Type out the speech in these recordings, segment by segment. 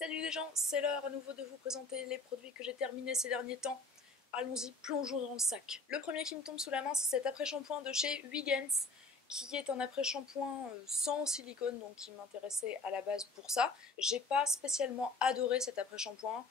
Salut les gens, c'est l'heure à nouveau de vous présenter les produits que j'ai terminés ces derniers temps. Allons-y, plongeons dans le sac. Le premier qui me tombe sous la main, c'est cet après-shampoing de chez Huygens, qui est un après-shampoing sans silicone, donc qui m'intéressait à la base pour ça. J'ai pas spécialement adoré cet après-shampoing.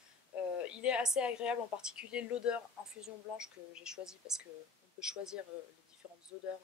Il est assez agréable, en particulier l'odeur infusion blanche que j'ai choisie parce qu'on peut choisir les différentes odeurs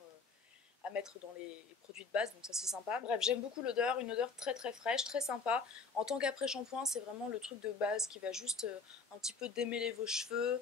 à mettre dans les produits de base, donc ça c'est sympa. Bref, j'aime beaucoup l'odeur, une odeur très très fraîche, très sympa. En tant qu'après-shampoing, c'est vraiment le truc de base qui va juste un petit peu démêler vos cheveux,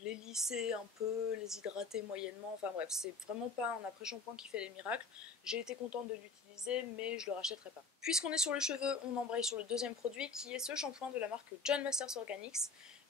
les lisser un peu, les hydrater moyennement, enfin bref, c'est vraiment pas un après-shampoing qui fait les miracles. J'ai été contente de l'utiliser, mais je le rachèterai pas. Puisqu'on est sur le cheveu, on embraye sur le deuxième produit, qui est ce shampoing de la marque John Masters Organics,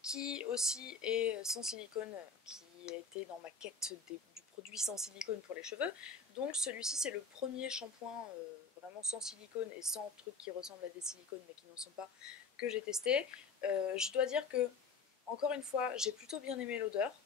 qui aussi est sans silicone, qui a été dans ma quête du produit sans silicone pour les cheveux. Donc celui-ci c'est le premier shampoing vraiment sans silicone et sans trucs qui ressemblent à des silicones mais qui n'en sont pas que j'ai testé. Je dois dire que, encore une fois, j'ai plutôt bien aimé l'odeur.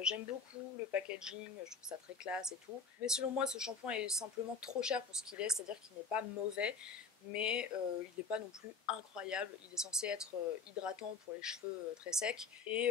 J'aime beaucoup le packaging, je trouve ça très classe et tout. Mais selon moi, ce shampoing est simplement trop cher pour ce qu'il est, c'est-à-dire qu'il n'est pas mauvais, mais il n'est pas non plus incroyable. Il est censé être hydratant pour les cheveux très secs. Et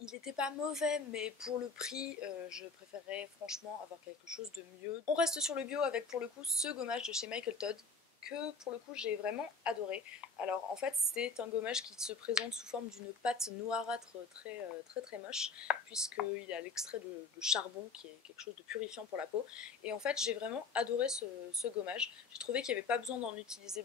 il n'était pas mauvais, mais pour le prix, je préférerais franchement avoir quelque chose de mieux. On reste sur le bio avec pour le coup ce gommage de chez Michael Todd, que pour le coup j'ai vraiment adoré. Alors en fait c'est un gommage qui se présente sous forme d'une pâte noirâtre très moche, puisqu'il a l'extrait de charbon qui est quelque chose de purifiant pour la peau. Et en fait j'ai vraiment adoré ce gommage. J'ai trouvé qu'il n'y avait pas besoin d'en utiliser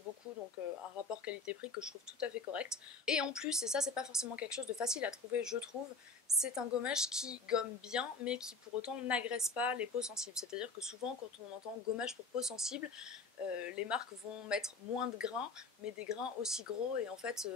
beaucoup, donc un rapport qualité-prix que je trouve tout à fait correct. Et en plus, et ça c'est pas forcément quelque chose de facile à trouver je trouve, c'est un gommage qui gomme bien mais qui pour autant n'agresse pas les peaux sensibles. C'est-à-dire que souvent quand on entend gommage pour peau sensible, les marques vont mettre moins de grains, mais des grains aussi gros, et en fait,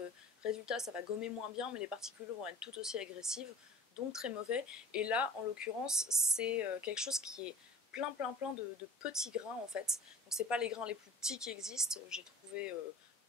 résultat, ça va gommer moins bien, mais les particules vont être tout aussi agressives, donc très mauvais. Et là, en l'occurrence, c'est quelque chose qui est plein de petits grains en fait. Donc c'est pas les grains les plus petits qui existent, j'ai trouvé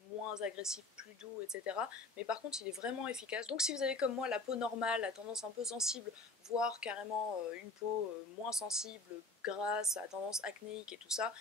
moins agressif, plus doux, etc. Mais par contre, il est vraiment efficace. Donc si vous avez comme moi la peau normale, la tendance un peu sensible, voire carrément une peau moins sensible, grasse, à tendance acnéique et tout ça,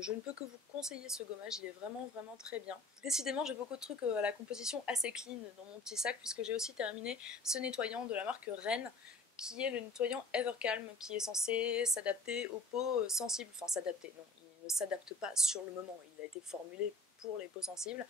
je ne peux que vous conseiller ce gommage, il est vraiment très bien. Décidément, j'ai beaucoup de trucs à la composition assez clean dans mon petit sac, puisque j'ai aussi terminé ce nettoyant de la marque Rennes, qui est le nettoyant Evercalm, qui est censé s'adapter aux peaux sensibles. Enfin, s'adapter, non, il ne s'adapte pas sur le moment, il a été formulé pour les peaux sensibles.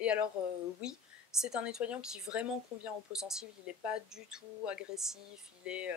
Et alors, oui, c'est un nettoyant qui vraiment convient aux peaux sensibles, il n'est pas du tout agressif, il est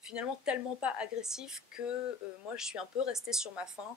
finalement tellement pas agressif que moi je suis un peu restée sur ma faim.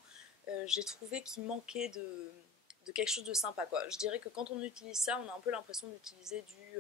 J'ai trouvé qu'il manquait de quelque chose de sympa, quoi. Je dirais que quand on utilise ça, on a un peu l'impression d'utiliser du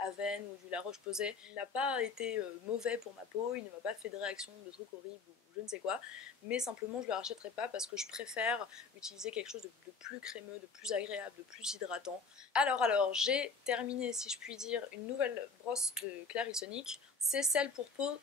Aven ou du La Roche-Posay. Il n'a pas été mauvais pour ma peau, il ne m'a pas fait de réaction, de trucs horribles ou je ne sais quoi, mais simplement je ne le rachèterai pas parce que je préfère utiliser quelque chose de plus crémeux, de plus agréable, de plus hydratant. Alors, j'ai terminé, si je puis dire, une nouvelle brosse de Clarisonic. C'est celle pour peau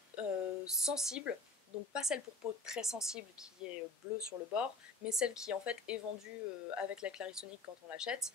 sensible, donc pas celle pour peau très sensible qui est bleue sur le bord, mais celle qui en fait est vendue avec la Clarisonic quand on l'achète.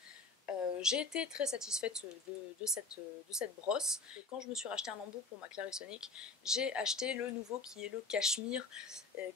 J'ai été très satisfaite de cette brosse. Et quand je me suis racheté un embout pour ma Clarisonic, j'ai acheté le nouveau qui est le Cachemire,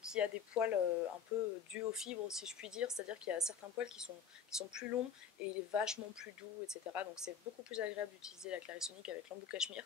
qui a des poils un peu dus aux fibres, si je puis dire. C'est-à-dire qu'il y a certains poils qui sont plus longs et il est vachement plus doux, etc. Donc c'est beaucoup plus agréable d'utiliser la Clarisonic avec l'embout Cachemire.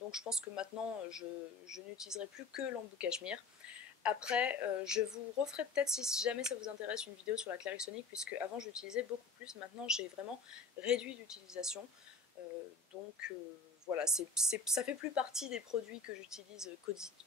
Donc je pense que maintenant je n'utiliserai plus que l'embout Cachemire. Après, je vous referai peut-être, si jamais ça vous intéresse, une vidéo sur la Clarisonic, puisque avant j'utilisais beaucoup plus, maintenant j'ai vraiment réduit l'utilisation. Donc voilà, ça fait plus partie des produits que j'utilise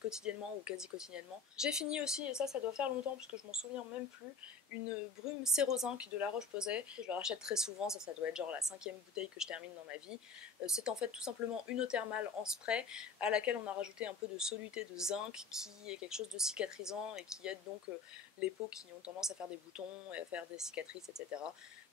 quotidiennement ou quasi quotidiennement. J'ai fini aussi, et ça doit faire longtemps parce que je m'en souviens même plus, une brume Cérozinc de La Roche-Posay. Je le rachète très souvent, ça doit être genre la 5e bouteille que je termine dans ma vie. C'est en fait tout simplement une eau thermale en spray à laquelle on a rajouté un peu de soluté de zinc qui est quelque chose de cicatrisant et qui aide donc les peaux qui ont tendance à faire des boutons et à faire des cicatrices, etc.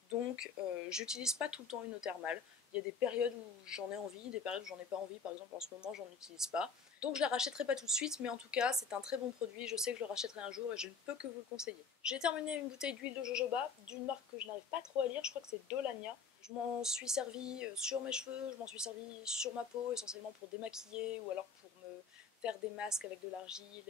Donc j'utilise pas tout le temps une eau thermale. Il y a des périodes où j'en ai envie, des périodes où j'en ai pas envie. Par exemple en ce moment j'en utilise pas. Donc je la rachèterai pas tout de suite, mais en tout cas c'est un très bon produit. Je sais que je le rachèterai un jour et je ne peux que vous le conseiller. J'ai terminé une bouteille d'huile de jojoba d'une marque que je n'arrive pas trop à lire. Je crois que c'est Dolania. Je m'en suis servi sur mes cheveux, je m'en suis servi sur ma peau, essentiellement pour démaquiller ou alors pour me faire des masques avec de l'argile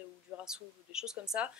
ou du rassoul ou des choses comme ça.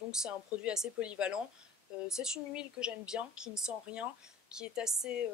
Donc c'est un produit assez polyvalent. C'est une huile que j'aime bien, qui ne sent rien, qui est assez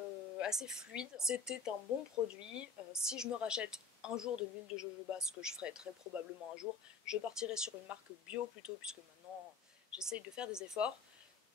fluide. C'était un bon produit. Si je me rachète un jour de l'huile de jojoba, ce que je ferai très probablement un jour, je partirai sur une marque bio plutôt, puisque maintenant j'essaye de faire des efforts.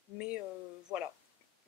Mais voilà,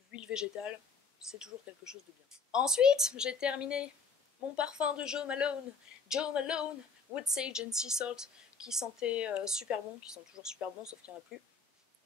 l'huile végétale, c'est toujours quelque chose de bien. Ensuite, j'ai terminé mon parfum de Jo Malone Wood Sage and Sea Salt, qui sentait super bon, qui sont toujours super bons, sauf qu'il n'y en a plus,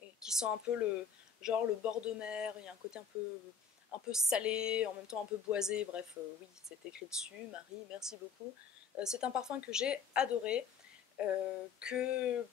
et qui sent un peu le bord de mer. Il y a un côté un peu salé, en même temps un peu boisé. Bref, oui, c'est écrit dessus. Marie, merci beaucoup. C'est un parfum que j'ai adoré, que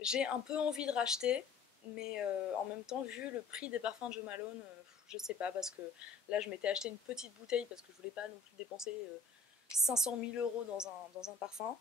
j'ai un peu envie de racheter, mais en même temps, vu le prix des parfums de Jo Malone, je sais pas, parce que là, je m'étais acheté une petite bouteille parce que je voulais pas non plus dépenser 500 000 euros dans un parfum.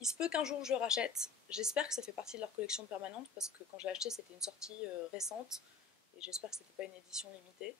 Il se peut qu'un jour je le rachète. J'espère que ça fait partie de leur collection permanente parce que quand j'ai acheté, c'était une sortie récente et j'espère que c'était pas une édition limitée.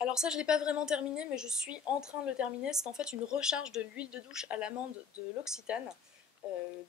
Alors ça, je l'ai pas vraiment terminé, mais je suis en train de le terminer. C'est en fait une recharge de l'huile de douche à l'amande de l'Occitane,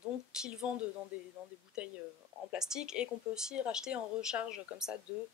donc qu'ils vendent dans des bouteilles en plastique et qu'on peut aussi racheter en recharge comme ça de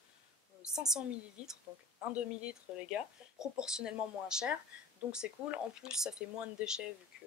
500 millilitres, donc un demi-litre les gars, proportionnellement moins cher, donc c'est cool. En plus, ça fait moins de déchets vu que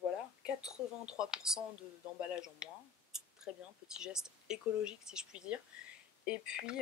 voilà, 83% d'emballage en moins. Très bien, petit geste écologique si je puis dire. Et puis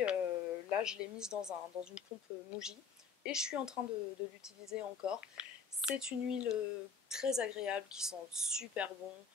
là, je l'ai mise dans une pompe Muji et je suis en train de l'utiliser encore. C'est une huile très agréable qui sent super bon.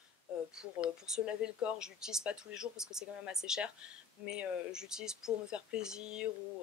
Pour se laver le corps, je l'utilise pas tous les jours parce que c'est quand même assez cher, mais j'utilise pour me faire plaisir ou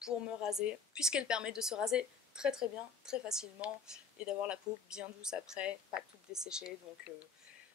pour me raser, puisqu'elle permet de se raser très très bien, très facilement, et d'avoir la peau bien douce après, pas toute desséchée. Donc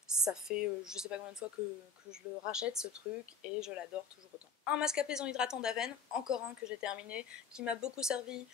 ça fait je sais pas combien de fois que je le rachète ce truc et je l'adore toujours autant. Un masque apaisant hydratant d'Aven, encore un que j'ai terminé, qui m'a beaucoup servi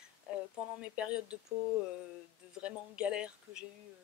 pendant mes périodes de peau de vraiment galère que j'ai eu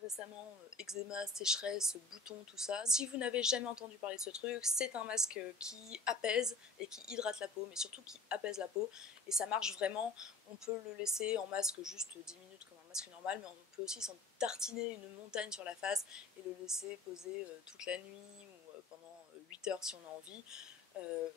récemment, eczéma, sécheresse, boutons, tout ça. Si vous n'avez jamais entendu parler de ce truc, c'est un masque qui apaise et qui hydrate la peau, mais surtout qui apaise la peau, et ça marche vraiment. On peut le laisser en masque juste 10 minutes comme un masque normal, mais on peut aussi s'en tartiner une montagne sur la face et le laisser poser toute la nuit ou pendant 8 heures si on a envie.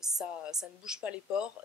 Ça ne bouge pas les pores,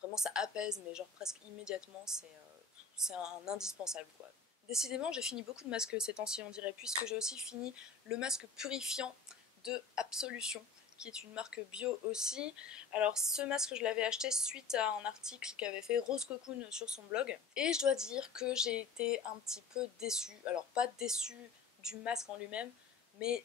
vraiment ça apaise, mais genre presque immédiatement, c'est un indispensable quoi. Décidément, j'ai fini beaucoup de masques ces temps-ci, on dirait, puisque j'ai aussi fini le masque purifiant de Absolution, qui est une marque bio aussi. Alors, ce masque, je l'avais acheté suite à un article qu'avait fait Rose Cocoon sur son blog, et je dois dire que j'ai été un petit peu déçue. Alors, pas déçue du masque en lui-même, mais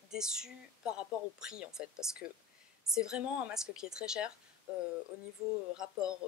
déçue par rapport au prix, en fait, parce que c'est vraiment un masque qui est très cher. Au niveau rapport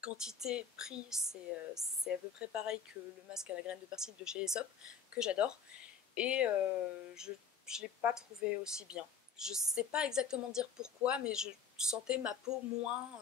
quantité-prix, c'est à peu près pareil que le masque à la graine de persil de chez Aesop, que j'adore, et je ne l'ai pas trouvé aussi bien. Je sais pas exactement dire pourquoi, mais je sentais ma peau moins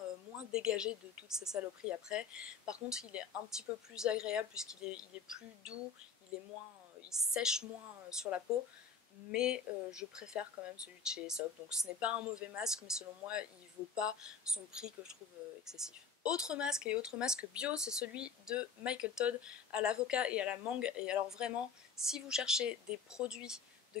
dégagée de toutes ces saloperies après. Par contre, il est un petit peu plus agréable il est plus doux, il sèche moins sur la peau, mais je préfère quand même celui de chez Aesop. Donc ce n'est pas un mauvais masque, mais selon moi, il vaut pas son prix que je trouve excessif. Autre masque bio, c'est celui de Michael Todd à l'avocat et à la mangue. Et alors vraiment, si vous cherchez des produits de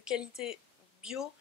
qualité bio,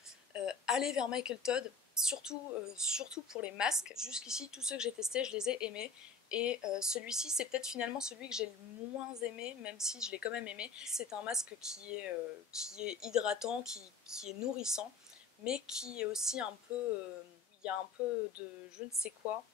allez vers Michael Todd, surtout pour les masques. Jusqu'ici, tous ceux que j'ai testés, je les ai aimés. Et celui-ci, c'est peut-être finalement celui que j'ai le moins aimé, même si je l'ai quand même aimé. C'est un masque qui est hydratant, qui est nourrissant, mais qui est aussi un peu... il y a un peu de je ne sais quoi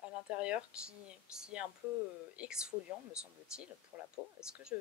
à l'intérieur qui est un peu exfoliant, me semble-t-il, pour la peau. Est-ce que je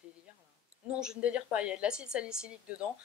délire là? Non, je ne délire pas, il y a de l'acide salicylique dedans,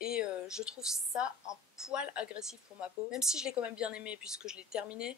et je trouve ça un poil agressif pour ma peau. Même si je l'ai quand même bien aimé puisque je l'ai terminé,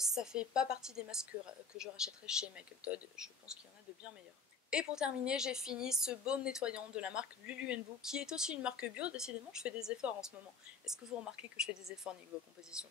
ça fait pas partie des masques que je rachèterai chez Michael Todd. Je pense qu'il y en a de bien meilleurs. Et pour terminer, j'ai fini ce baume nettoyant de la marque Lulu Boo, qui est aussi une marque bio. Décidément, je fais des efforts en ce moment. Est-ce que vous remarquez que je fais des efforts niveau composition?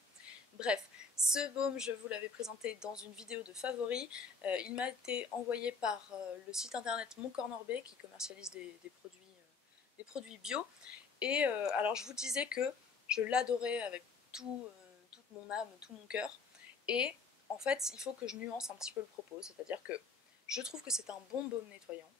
Bref, ce baume, je vous l'avais présenté dans une vidéo de favoris. Il m'a été envoyé par le site internet Mon Cornorbet, qui commercialise des produits bio. Et alors, je vous disais que je l'adorais avec toute mon âme, tout mon cœur. Et en fait, il faut que je nuance un petit peu le propos. C'est-à-dire que je trouve que c'est un bon baume nettoyant,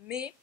mais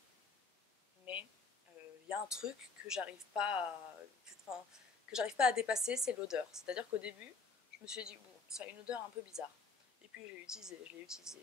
il y a un truc que j'arrive pas à dépasser, c'est l'odeur. C'est-à-dire qu'au début, je me suis dit, bon, ça a une odeur un peu bizarre. Et puis je l'ai utilisé,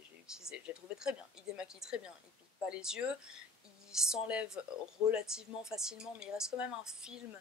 je l'ai trouvé très bien, il démaquille très bien, il pique pas les yeux, il s'enlève relativement facilement, mais il reste quand même un film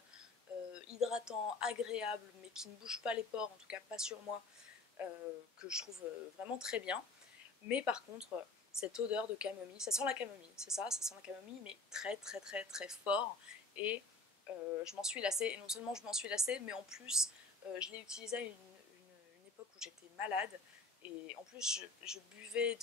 hydratant, agréable, mais qui ne bouge pas les pores, en tout cas pas sur moi, que je trouve vraiment très bien. Mais par contre, cette odeur de camomille, ça sent la camomille, c'est ça sent la camomille, mais très très très très fort, et je m'en suis lassée, et non seulement je m'en suis lassée, mais en plus je l'ai utilisé à une époque où j'étais malade, et en plus je buvais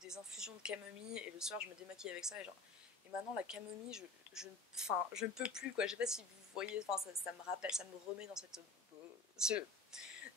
des infusions de camomille, et le soir je me démaquillais avec ça, et maintenant la camomille, je ne peux plus, quoi. Je sais pas si vous voyez, ça me rappelle, ça me remet dans cette...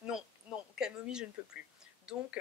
Non, non, camomille je ne peux plus. Donc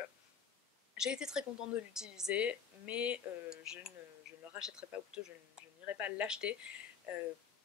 j'ai été très contente de l'utiliser, mais je ne le rachèterai pas, ou plutôt je n'irai pas l'acheter,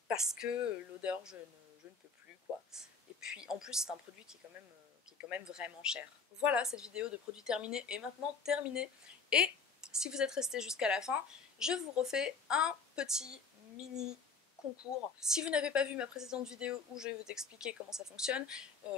parce que l'odeur, je ne peux plus, quoi. Et puis en plus c'est un produit qui est quand même vraiment cher. Voilà, cette vidéo de produits terminés est maintenant terminée, et si vous êtes resté jusqu'à la fin, je vous refais un petit mini concours. Si vous n'avez pas vu ma précédente vidéo où je vais vous expliquer comment ça fonctionne,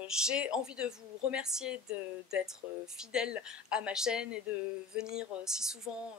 j'ai envie de vous remercier d'être fidèle à ma chaîne et de venir si souvent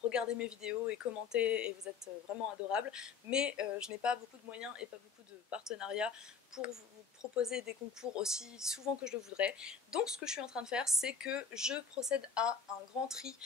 regarder mes vidéos et commenter, et vous êtes vraiment adorables, mais je n'ai pas beaucoup de moyens et pas beaucoup de partenariats pour vous proposer des concours aussi souvent que je le voudrais. Donc ce que je suis en train de faire, c'est que je procède à un grand tri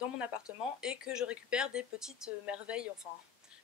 dans mon appartement, et que je récupère des petites merveilles, enfin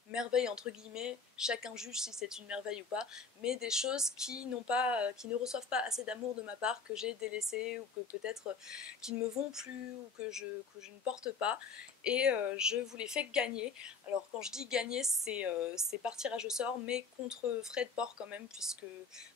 merveille entre guillemets, chacun juge si c'est une merveille ou pas, mais des choses qui ne reçoivent pas assez d'amour de ma part, que j'ai délaissées, ou que peut-être qui ne me vont plus, ou que je ne porte pas, et je vous les fais gagner. Alors quand je dis gagner, c'est par tirage au sort, mais contre frais de port quand même, puisque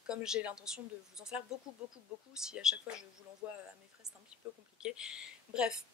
comme j'ai l'intention de vous en faire beaucoup, si à chaque fois je vous l'envoie à mes frais, c'est un petit peu compliqué. Bref,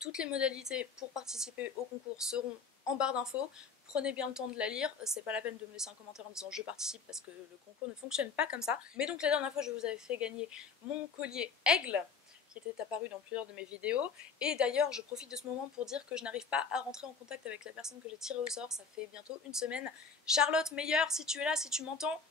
toutes les modalités pour participer au concours seront en barre d'infos. Prenez bien le temps de la lire, c'est pas la peine de me laisser un commentaire en disant je participe, parce que le concours ne fonctionne pas comme ça. Mais donc la dernière fois je vous avais fait gagner mon collier aigle, qui était apparu dans plusieurs de mes vidéos, et d'ailleurs je profite de ce moment pour dire que je n'arrive pas à rentrer en contact avec la personne que j'ai tirée au sort, ça fait bientôt une semaine. Charlotte Meyer, si tu es là, si tu m'entends,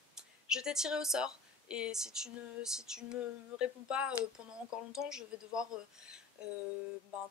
je t'ai tirée au sort, et si tu ne me réponds pas pendant encore longtemps, je vais devoir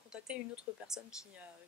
contacter une autre personne qui a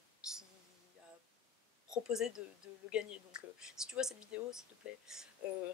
proposé de le gagner. Donc si tu vois cette vidéo, s'il te plaît,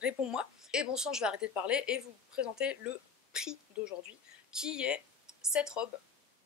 réponds-moi. Et bon sang, je vais arrêter de parler et vous présenter le prix d'aujourd'hui, qui est cette robe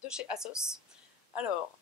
de chez ASOS. Alors,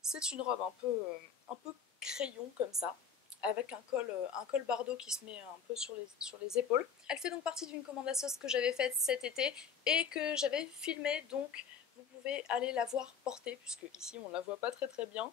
c'est une robe un peu crayon comme ça, avec un col bardeau qui se met un peu sur les épaules. Elle fait donc partie d'une commande ASOS que j'avais faite cet été et que j'avais filmée, donc vous pouvez aller la voir porter, puisque ici on ne la voit pas très très bien,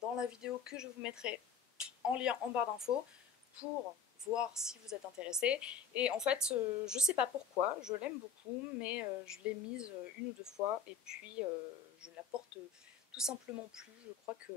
dans la vidéo que je vous mettrai en lien en barre d'infos, pour voir si vous êtes intéressé. Et en fait, je sais pas pourquoi, je l'aime beaucoup, mais je l'ai mise une ou deux fois, et puis je ne la porte tout simplement plus. Je crois que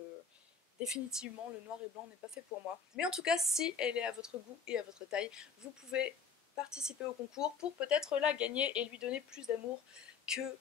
définitivement le noir et blanc n'est pas fait pour moi. Mais en tout cas, si elle est à votre goût et à votre taille, vous pouvez participer au concours pour peut-être la gagner et lui donner plus d'amour que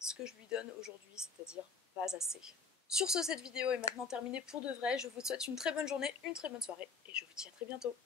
ce que je lui donne aujourd'hui, c'est-à-dire pas assez. Sur ce, cette vidéo est maintenant terminée pour de vrai. Je vous souhaite une très bonne journée, une très bonne soirée, et je vous dis à très bientôt.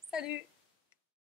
Salut!